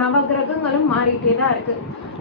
நவகிரகங்களும் மாறிட்டே தான் இருக்கு.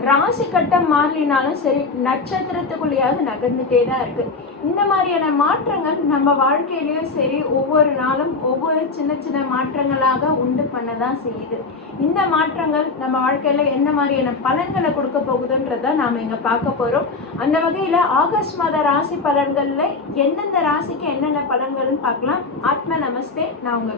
ராசி கட்டம் மாறலினாலும் சரி, நட்சத்திரத்துக்குள்ளேயாவது நகர்ந்துட்டே தான் இருக்கு. இந்த மாதிரியான மாற்றங்கள் நம்ம வாழ்க்கையிலயும் சரி, ஒவ்வொரு நாளும் ஒவ்வொரு சின்ன சின்ன மாற்றங்களாக உண்டு பண்ணதான் செய்யுது. இந்த மாற்றங்கள் நம்ம வாழ்க்கையில என்ன மாதிரியான பலன்களை கொடுக்க போகுதுன்றத நாம இங்க பார்க்க போறோம். அந்த வகையில ஆகஸ்ட் மாத ராசி பலன்கள்ல எந்தெந்த ராசிக்கு என்னென்ன பலன்கள்னு பார்க்கலாம். ஆத்ம நமஸ்தே, நான் உங்க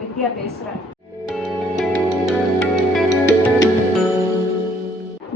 வித்யா பேசுறேன்.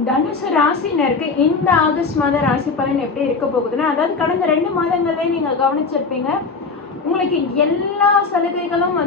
தனுசு ராசினருக்கு இந்த ஆகஸ்ட் மாத ராசி பலன் எப்படி இருக்க போகுதுன்னா, அதாவது கடந்த 2 மாதங்களே நீங்க கவனிச்சிருப்பீங்க, உங்களுக்கு எல்லா சலுகைகளும்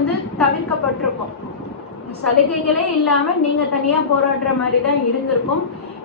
தவிர்க்கப்பட்டிருக்கும். சலுகைகளே இல்லாம நீங்க தனியா போராடுற மாதிரி தான் இருந்திருக்கும்.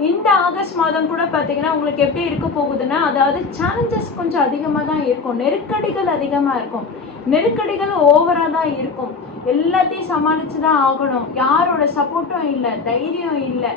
இந்த ஆகஸ்ட் மாதம் கூட பாத்தீங்கன்னா உங்களுக்கு எப்படி இருக்க போகுதுன்னா, அதாவது சேலஞ்சஸ் கொஞ்சம் அதிகமா தான் இருக்கும், நெருக்கடிகள் அதிகமா இருக்கும், நெருக்கடிகள் ஓவரா தான் இருக்கும். எல்லாத்தையும் சமாளிச்சுதான் ஆகணும். யாரோட சப்போர்ட்டும் இல்லை, தைரியம் இல்லை.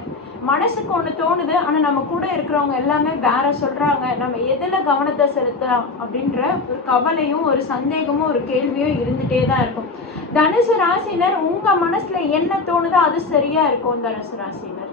மனசுக்கு ஒண்ணு தோணுது, ஆனா நம்ம கூட இருக்கிறவங்க எல்லாமே வேற சொல்றாங்க. நம்ம எதுல கவனத்தை செலுத்தலாம் அப்படின்ற ஒரு கவலையும் ஒரு சந்தேகமும் ஒரு கேள்வியும் இருந்துட்டே தான் இருக்கும். தனுசு ராசினர் உங்க மனசுல என்ன தோணுதோ அது சரியா இருக்கும். தனுசு ராசினர்,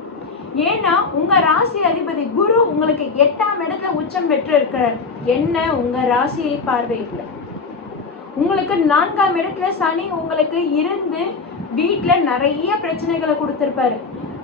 ஏன்னா உங்க ராசி அதிபதி குரு உங்களுக்கு 8ஆம் இடத்துல உச்சம் பெற்று இருக்கிறார். என்ன, உங்க ராசியை பார்வையில்லை. உங்களுக்கு 4ஆம் இடத்துல சனி உங்களுக்கு இருந்து வீட்டுல நிறைய பிரச்சனைகளை கொடுத்திருப்பாரு.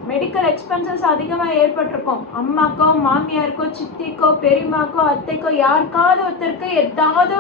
மெடிக்கல் எக்ஸ்பென்சஸ் அதிகமா ஏற்பட்டிருக்கும். அம்மாக்கோ, மாமியாருக்கோ, சித்திக்கோ, பெரியமாக்கோ, அத்தைக்கோ, யாருக்காவது ஒருத்தருக்கு ஏதாவது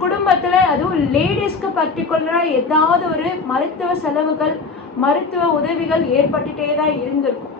குடும்பத்துல, அதுவும் லேடிஸ்க்கு பர்டிகுலரா ஏதாவது ஒரு மருத்துவ செலவுகள், மருத்துவ உதவிகள் ஏற்பட்டுட்டே தான் இருந்திருக்கும்.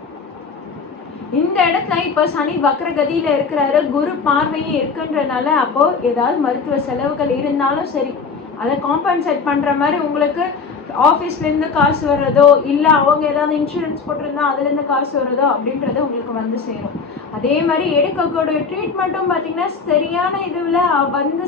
இந்த இடத்துல இப்ப சனி வக்ரகதியில இருக்கிறாரு, குரு பார்வையும் இருக்குன்றனால அப்போ ஏதாவது மருத்துவ செலவுகள் இருந்தாலும் சரி, அதை காம்பன்சேட் பண்ற மாதிரி உங்களுக்கு ஆஃபீஸ்ல இருந்து காசு வர்றதோ, இல்ல அவங்க ஏதாவது இன்சூரன்ஸ் போட்டிருந்தா அதுல இருந்து காசு வர்றதோ அப்படின்றது உங்களுக்கு சேரும். அதே மாதிரி எடுக்கக்கூடிய ட்ரீட்மெண்ட்டும் பாத்தீங்கன்னா சரியான இதுல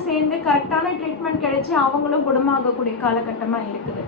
சேர்ந்து கரெக்டான ட்ரீட்மெண்ட் கிடைச்சி அவங்களும் குணமாகக்கூடிய காலகட்டமா இருக்குது.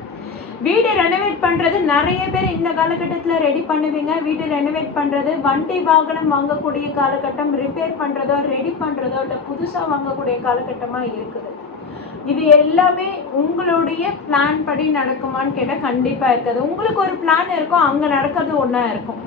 வீடு ரெனோவேட் பண்றது நிறைய பேர் இந்த காலகட்டத்துல ரெடி பண்ணுவீங்க. வீடு ரெனோவேட் பண்றது, வண்டி வாகனம் வாங்கக்கூடிய காலகட்டம், ரிப்பேர் பண்றதோ, ரெடி பண்றதோ, இல்ல புதுசா வாங்கக்கூடிய காலகட்டமா இருக்குது. இது எல்லாமே உங்களுடைய பிளான் படி நடக்குமான்னு கேட்டா கண்டிப்பா இருக்காது. உங்களுக்கு ஒரு பிளான் இருக்கும், அங்க நடக்கிறது ஒண்ணா இருக்கும்.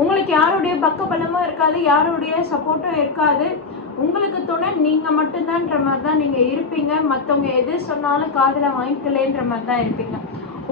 உங்களுக்கு யாருடைய பக்க பலமும் இருக்காது, யாருடைய சப்போர்ட்டும் இருக்காது. உங்களுக்கு துணை நீங்க மட்டும்தான்ற மாதிரி தான் நீங்க இருப்பீங்க. மத்தவங்க எது சொன்னாலும் காதுல வாங்கிக்கலன்ற மாதிரி தான் இருப்பீங்க.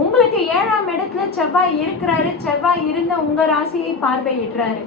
உங்களுக்கு 7ஆம் இடத்துல செவ்வாய் இருக்கிறாரு. செவ்வாய் இருந்த உங்க ராசியை பார்வையிடுறாரு.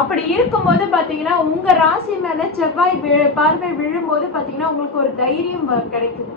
அப்படி இருக்கும்போது பாத்தீங்கன்னா உங்க ராசி மேல செவ்வாய் பார்வை விழும்போது பாத்தீங்கன்னா உங்களுக்கு ஒரு தைரியம் கிடைக்குது.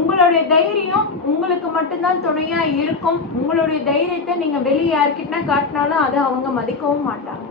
உங்களுடைய தைரியம் உங்களுக்கு மட்டும்தான் துணையா இருக்கும். உங்களுடைய தைரியத்தை நீங்க வெளியே யார்கிட்ட காட்டினாலும் அதை அவங்க மதிக்கவும் மாட்டாங்க.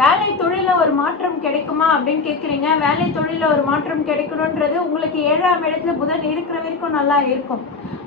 வேலை தொழில ஒரு மாற்றம் கிடைக்குமா அப்படின்னு கேக்குறீங்க. வேலை தொழில ஒரு மாற்றம் கிடைக்கணும்ன்றது உங்களுக்கு 7ஆம் இடத்துல புதன் இருக்கிற வரைக்கும் நல்லா இருக்கும்.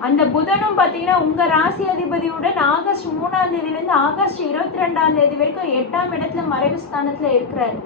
அந்த புதனும் பாத்தீங்கன்னா உங்க ராசி அதிபதியுடன் ஆகஸ்ட் 3ஆம் தேதியில இருந்து ஆகஸ்ட் 22ஆம் தேதி வரைக்கும் 8ஆம் இடத்துல மறைவு ஸ்தானத்துல இருக்கிறாரு.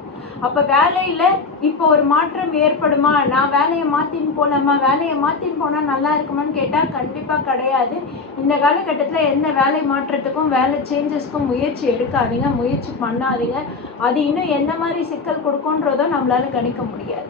அப்ப வேலையில இப்போ ஒரு மாற்றம் ஏற்படுமா, நான் வேலையை மாத்தின்னு போலாமா, வேலையை மாத்தின்னு போனா நல்லா இருக்குமான்னு கேட்டா கண்டிப்பா கிடையாது. இந்த காலகட்டத்துல எந்த வேலை மாற்றத்துக்கும் வேலை சேஞ்சஸ்க்கும் முயற்சி எடுக்காதீங்க, முயற்சி பண்ணாதீங்க. அது இன்னும் எந்த மாதிரி சிக்கல் கொடுக்கும்ன்றதோ நம்மளால கணிக்க முடியாது.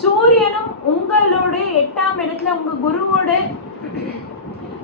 சூரியனும் உங்களுடைய 8ஆம் இடத்துல, உங்க குருவோட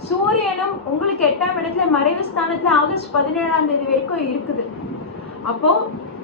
சூரியனும் உங்களுக்கு 8ஆம் இடத்துல மறைவு ஸ்தானத்துல ஆகஸ்ட் 17ஆம் தேதி வரைக்கும் இருக்குது. அப்போ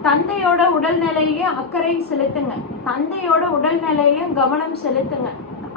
தந்தையோட உடல்நிலையிலையும் அக்கறை செலுத்துங்க, தந்தையோட உடல்நிலையிலையும் கவனம் செலுத்துங்க.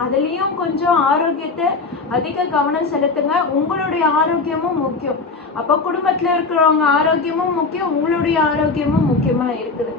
அதுலயும் கொஞ்சம் ஆரோக்கியத்தை அதிக கவனம் செலுத்துங்க. உங்களுடைய ஆரோக்கியமும் முக்கியம். அப்போ குடும்பத்துல இருக்கிறவங்க ஆரோக்கியமும் முக்கியம், உங்களுடைய ஆரோக்கியமும் முக்கியமா இருக்குது.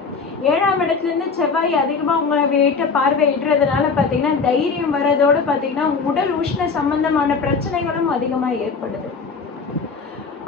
7ஆம் இடத்துல இருந்து செவ்வாய் அதிகமா உங்களை வீட்டை பார்வையிடுறதுனால பாத்தீங்கன்னா தைரியம் வர்றதோட பாத்தீங்கன்னா உடல் உஷ்ண சம்பந்தமான பிரச்சனைகளும் அதிகமா ஏற்படுது.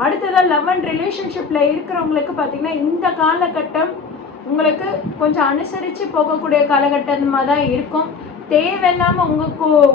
அடுத்ததா லவ் அண்ட் ரிலேஷன்ஷிப்ல இருக்கிறவங்களுக்கு பாத்தீங்கன்னா இந்த காலகட்டம் உங்களுக்கு கொஞ்சம் அனுசரிச்சு போகக்கூடிய காலகட்டமா தான் இருக்கும். தேவையில்லாம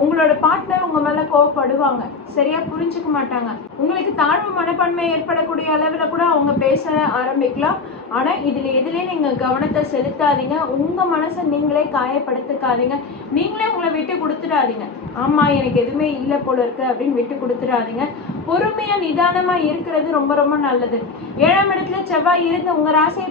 உங்களோட பார்ட்னர் உங்க மேல கோவப்படுவாங்க, சரியா புரிஞ்சுக்க மாட்டாங்க. உங்களுக்கு தாழ்வு மனப்பான்மை ஏற்படக்கூடிய அளவுல கூட அவங்க பேச ஆரம்பிக்கலாம். ஆனா எதுலயும் நீங்க கவனத்தை செலுத்தாதீங்க. உங்க மனசை நீங்களே காயப்படுத்திக்காதீங்க. நீங்களே உங்களை விட்டு கொடுத்துடாதீங்க. ஆமா எனக்கு எதுவுமே இல்லை போல இருக்கு அப்படின்னு விட்டு கொடுத்துடாதீங்க. பொறுமையா நிதானமா இருக்கிறது ரொம்ப ரொம்ப நல்லது. 7ஆம் இடத்துல செவ்வாய் இருந்து உங்க ராசியை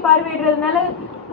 பார்வையிடுறதுனால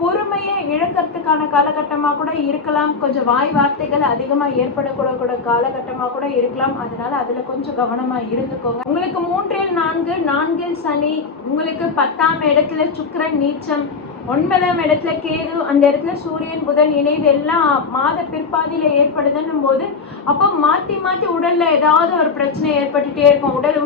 பொறுமையை இழக்கிறதுக்கான காலகட்டமா கூட இருக்கலாம். கொஞ்சம் வாய் வார்த்தைகள் அதிகமா ஏற்படக்கூட காலகட்டமா கூட இருக்கலாம். அதனால அதுல கொஞ்சம் கவனமா இருந்துக்கோங்க. உங்களுக்கு 3 4 சனி, உங்களுக்கு 10ஆம் இடத்துல சுக்கிரன் நீச்சம், 9ஆம் இடத்துல கேது, அந்த இடத்துல சூரியன் புதன் இணைவு எல்லாம் மாத பிற்பாதியில ஏற்படுதுன்னும் போது அப்போ மாத்தி உடல்ல ஏதாவது ஒரு பிரச்சனை ஏற்பட்டுட்டே இருக்கும். உடல்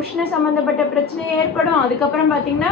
உஷ்ண சம்பந்தப்பட்ட பிரச்சனை ஏற்படும். அதுக்கப்புறம் பாத்தீங்கன்னா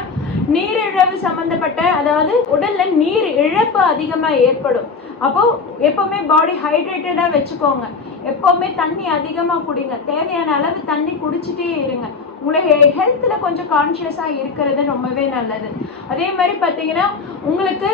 நீரிழவு சம்பந்தப்பட்ட, அதாவது உடல்ல நீர் இழப்பு அதிகமா ஏற்படும். அப்போ எப்பவுமே பாடி ஹைட்ரேட்டடா வச்சுக்கோங்க. எப்பவுமே தண்ணி அதிகமா குடிங்க. தேவையான அளவு தண்ணி குடிச்சிட்டே இருங்க. உங்களுடைய ஹெல்த்ல கொஞ்சம் கான்சியஸா இருக்கிறது ரொம்பவே நல்லது. அதே மாதிரி பாத்தீங்கன்னா உங்களுக்கு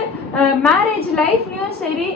மேரேஜ் லைஃப்லயும் சரி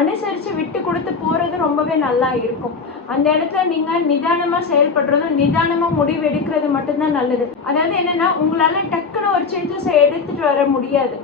அனுசரிச்சு விட்டு கொடுத்து போறது ரொம்பவே நல்லா இருக்கும். அந்த இடத்துல நீங்க நிதானமா செயல்படுறதும் நிதானமா முடிவு எடுக்கிறது மட்டும்தான் நல்லது. அதாவது என்னன்னா, உங்களால டக்குன்னு ஒரு சேஞ்சஸ் எடுத்துட்டு வர முடியாது.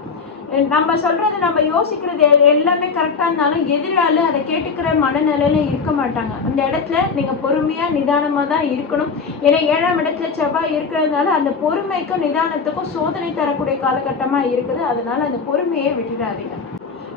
நம்ம சொல்றது, நம்ம யோசிக்கிறது எல்லாமே கரெக்டா இருந்தாலும் எதிராளு அதை கேட்டுக்கிற மனநிலையில இருக்க மாட்டாங்க. அந்த இடத்துல நீங்க பொறுமையா நிதானமா தான் இருக்கணும். ஏன்னா 7ஆம் இடத்துல செவ்வாய் இருக்கிறதுனால அந்த பொறுமைக்கும் நிதானத்துக்கும் சோதனை தரக்கூடிய காலகட்டமா இருக்குது. அதனால அந்த பொறுமையை விட்டுடாதீங்க.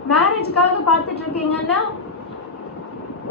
மேரேஜ்க்காக பார்த்துட்டு இருக்கீங்கன்னா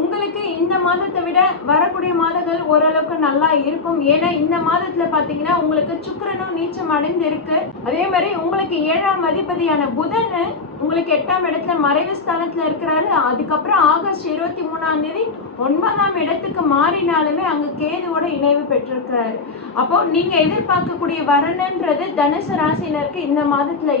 உங்களுக்கு இந்த மாதத்தை விட வரக்கூடிய மாதங்கள் ஓரளவுக்கு நல்லா இருக்கும். ஏன்னா இந்த மாதத்துல பாத்தீங்கன்னா உங்களுக்கு சுக்கிரனும் நீச்சம் அடைந்து இருக்கு. அதே மாதிரி உங்களுக்கு 7ஆம் அதிபதியான புதன் உங்களுக்கு 8ஆம் இடத்துல மறைவு ஸ்தானத்துல இருக்கிறாரு. அதுக்கப்புறம் ஆகஸ்ட் 23ஆம் தேதி 9ஆம் இடத்துக்கு மாறினாலுமே அங்க கேதுவோட இணைவு பெற்றிருக்கிறாரு. அப்போ நீங்க எதிர்பார்க்கக்கூடிய வரணுன்றது தனுசு ராசினருக்கு இந்த மாதத்துல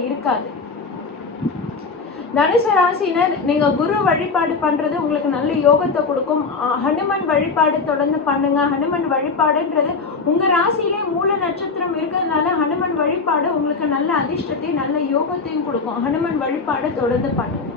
இருக்காது. தனுசு ராசினர் நீங்க குரு வழிபாடு பண்றது உங்களுக்கு நல்ல யோகத்தை கொடுக்கும். ஹனுமன் வழிபாடு தொடர்ந்து பண்ணுங்க. ஹனுமன் வழிபாடுன்றது உங்க ராசியிலே மூல நட்சத்திரம் இருக்கிறதுனால ஹனுமன் வழிபாடு உங்களுக்கு நல்ல அதிர்ஷ்டத்தையும் நல்ல யோகத்தையும் கொடுக்கும். ஹனுமன் வழிபாடு தொடர்ந்து பண்ணுங்க.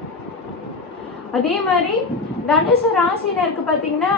அதே மாதிரி தனுசு ராசினருக்கு பாத்தீங்கன்னா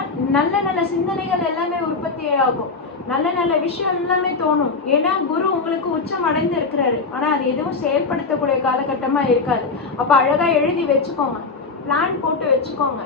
நல்ல சிந்தனைகள் எல்லாமே உற்பத்தி ஆகும். நல்ல விஷயம் எல்லாமே தோணும். ஏன்னா குரு உங்களுக்கு உச்சம் அடைந்து இருக்கிறாரு. ஆனா அது எதுவும் செயல்படுத்தக்கூடிய காலகட்டமா இருக்காது. அப்ப அழகா எழுதி வச்சுக்கோங்க, பிளான் போட்டு வச்சுக்கோங்க,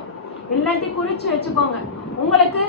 எல்லாத்தையும் குறிச்சு வச்சுக்கோங்க. உங்களுக்கு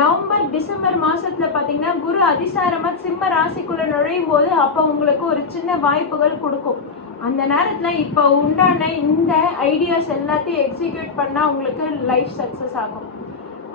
நவம்பர் டிசம்பர் மாசத்துல பாத்தீங்கன்னா குரு அதிசாரமா சிம்ம ராசிக்குள்ள நுழையும் போது அப்ப உங்களுக்கு ஒரு சின்ன வாய்ப்புகள் கொடுக்கும். அந்த நேரத்துல இப்ப உண்டான இந்த ஐடியாஸ் எல்லாத்தையும் எக்ஸிக்யூட் பண்ணா உங்களுக்கு லைஃப் சக்சஸ் ஆகும்.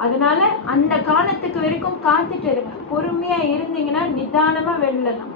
அதனால அந்த காலத்துக்கு வரைக்கும் காத்துட்டு இருங்க. பொறுமையா இருந்தீங்கன்னா நிதானமா வெல்லலாம்.